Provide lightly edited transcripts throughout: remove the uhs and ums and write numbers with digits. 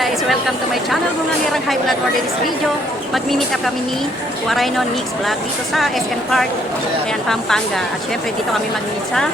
guys, welcome to my channel. Kung nangirang high vlog for this video, mag-meet up kami ni Waraynon Mix Vlog dito sa SN Park, ayan, Pampanga. At syempre dito kami mag-meet sa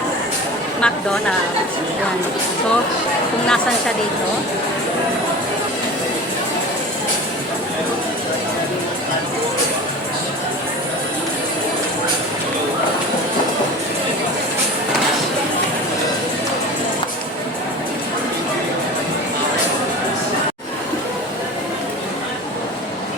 McDonald's. Ayan. So, kung nasan siya dito.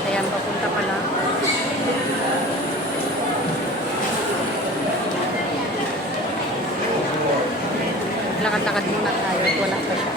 Ayan, papunta pala. Lakad-lakad muna tayo. Wala pa siya.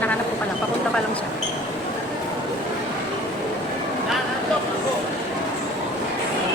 Nahanap ko pa lang. Papunta pa lang siya.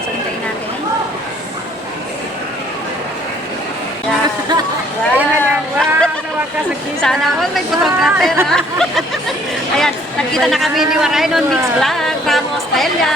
So, hintayin natin. Yeah. Sana all may photographer, ha? Ayan, nakita na kami ni Waraynon Mix Vlog from Australia.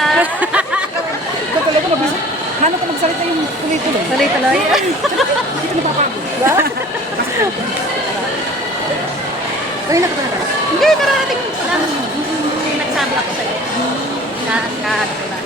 Ito talaga mabisa. Paano ka magsalita yung tuloy-tuloy? Tuloy-tuloy. Hindi ka napapagod. Ba? Kanina ka talaga? Hindi, karating lang. Nagsabi ako sa'yo. Kahanap ko lang.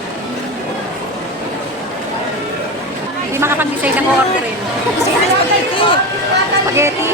Hindi makapag-decide ng orderin. Kasi spaghetti. Spaghetti?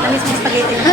Namis mo spaghetti na.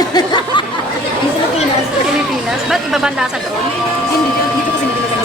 Yung Pilipinas. Pilipinas? Ba't iba ba ang lasa doon? Hindi. Dito kasi hindi nila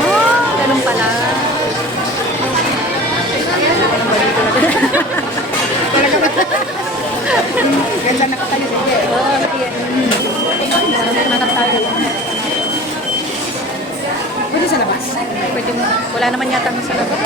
Oh, ganun pala. Ganda nakatayo sige. Oo, yan. Manap tayo. Pwede sa labas. Pwede mo. Wala naman yata sa labas.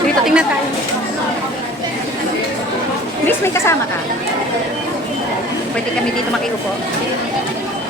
Dito, tingnan tayo. Miss, may kasama ka? Pwede kami dito makiupo.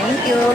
Thank you.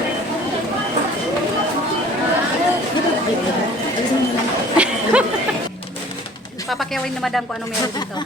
Papakyawin na madam kung ano meron dito.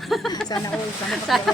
Sana all. Sana Sana.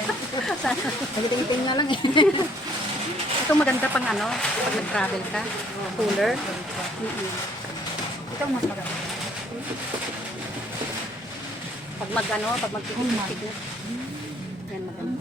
pagkita-itin nga lang eh. Ito maganda pang ano, pag nag-travel ka. Cooler. Ito ang mas maganda. Pag mag-picnic. Yan maganda.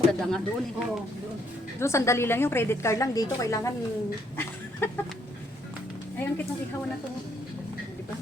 Maganda nga doon eh. Oo. Doon sandali lang yung credit card lang. Dito kailangan... Ay, ang kitang ihawan na ito. Di ba?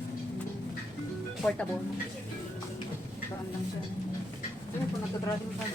Portable. Saan lang siya. Sino kung nagtatrating ka?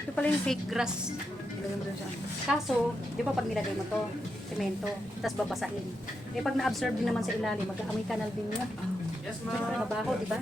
Ito pala yung fake grass. Ilagay mo rin siya. Kaso, di ba pag nilagay mo to, semento, tapos babasahin. Eh pag na-absorb din naman sa ilalim, mag-aamoy kanal din yun. Yes, ma'am. Mabaho, di ba?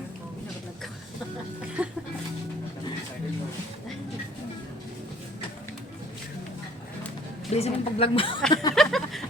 Bilisan yung pag-vlog mo.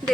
Hindi,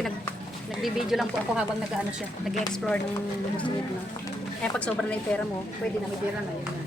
nagbi-video lang po ako habang nag-ano siya, nag-explore ng gusto niya. No? Eh pag sobra na yung pera mo, pwede na may pera na yun na.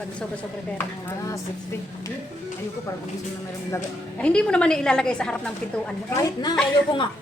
Pag sobra-sobra pera mo. Ah, 60. Ayoko para kung gusto na meron lagay. Eh, hindi mo naman ilalagay sa harap ng pintuan mo. Kahit na, ayoko nga.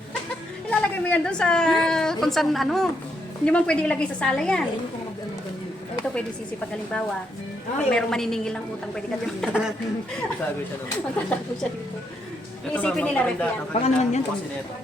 Ilalagay mo yan doon sa kung saan ano. Hindi man pwede ilagay sa sala yan. Ayoko mag-ano ganyan. Ito pwede sisipag halimbawa. Pag Ayaw. merong maniningil ng utang, pwede ka dyan. Sabi siya naman. Magtatago siya dito. Iisipin nila ref yan. Pang ano yan yan? Kasi neto,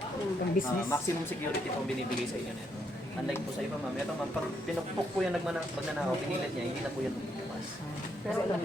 Pang business. maximum security pong binibigay sa inyo neto. Unlike po sa iba ma'am, ito ma'am, pag pinukpok po yan magnanakaw, pinilit niya, hindi na po yan bumas. Pero ito,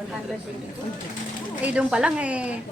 100. Eh, doon pa lang eh.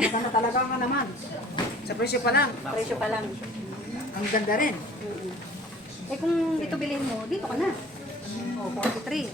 Maganda talaga nga naman. Sa presyo pa lang. Presyo pa lang. Ang ganda rin. Eh kung ito bilhin mo, dito ka na. Oh, 43.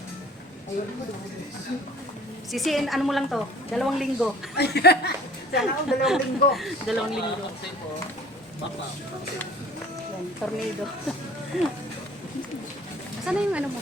Ayun. Sisiin, ano mo lang to? 2 linggo. Sana ako 2 linggo. 2 linggo. Yan, tornado. Saan na yung ano mo?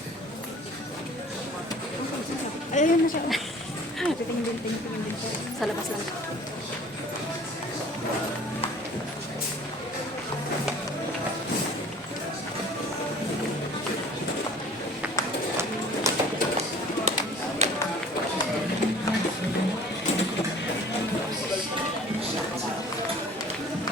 Ayun na siya. Tingin din. Sa labas lang.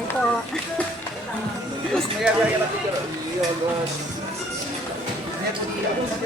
Ito.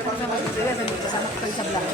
Kasama ko kayo sa vlog.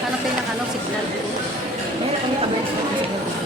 Hanap tayo ng ano, signal. Meron kami tablet.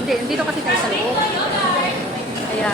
Hindi, dito kasi tayo sa loob. Kaya,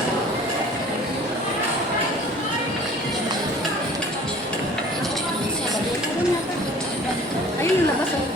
ayun yung labas oh.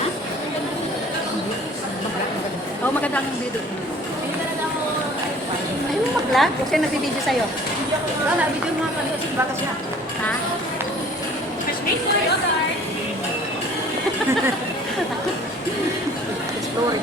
Ha? Oo, maganda ang video. Ayun yung mag-vlog? Kasi nag-video sa'yo. Wala, video mga kanila. Baka siya. Ha? Story.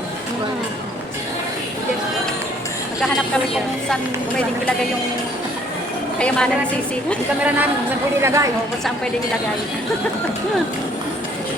Maghahanap kami kung saan pwedeng ilagay yung kayamanan ni Sisi. Yung camera namin, kung saan pwede ilagay. O kung saan pwedeng ilagay.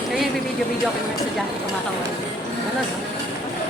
Kaya yung video-video ako yung estudyante kumakawan. Ano?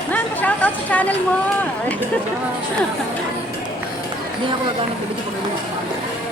Man, shoutout sa channel mo! Hindi ako gagamit ng video pag hindi ako.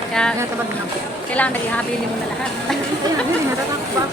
Kaya Natabad na ako. kailangan nag-ihabilin mo na lahat. Ayun, hindi natatakot ba?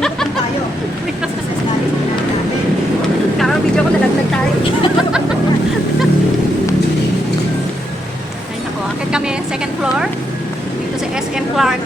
Ganun tayo. Kaka-video ko nalaglag tayo. Ay nako, akit kami second floor. Dito sa SM Clark.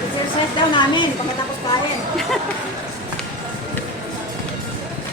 Exercise daw namin pagkatapos kain.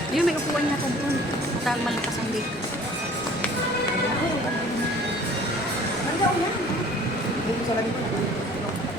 Ayun, may upuan niya kung doon. Matang malakas ang dito.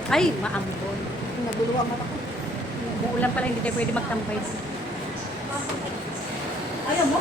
Ay, maambon. Naguluwang mata ko. Muulan pala, hindi tayo pwede magtampay. Ayaw mo?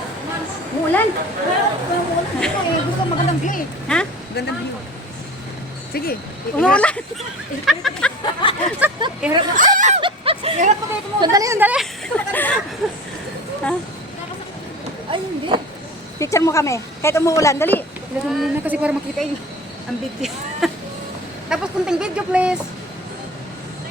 Muulan! Gusto ko magandang view eh. Ha? Magandang view. Sige. Umuulan! Iharap na. Iharap mo kayo mo. Sandali, sandali! Ha? Ay, hindi. Picture mo kami. Kahit umuulan, dali. Ilagay mo muna kasi para makita yung ang video. Tapos kunting video, please.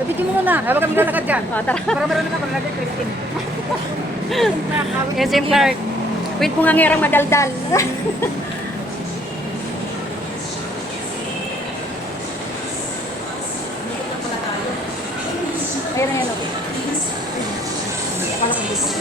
Video mo muna. Habang kami lalakad dyan. O, tara. Para meron na pala natin, Christine. SM Clark. Wait mo nga ngerang madaldal. Ayun na yan.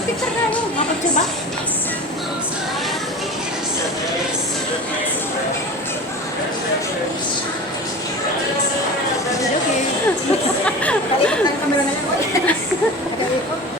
Picture tayo. Mapicture ba?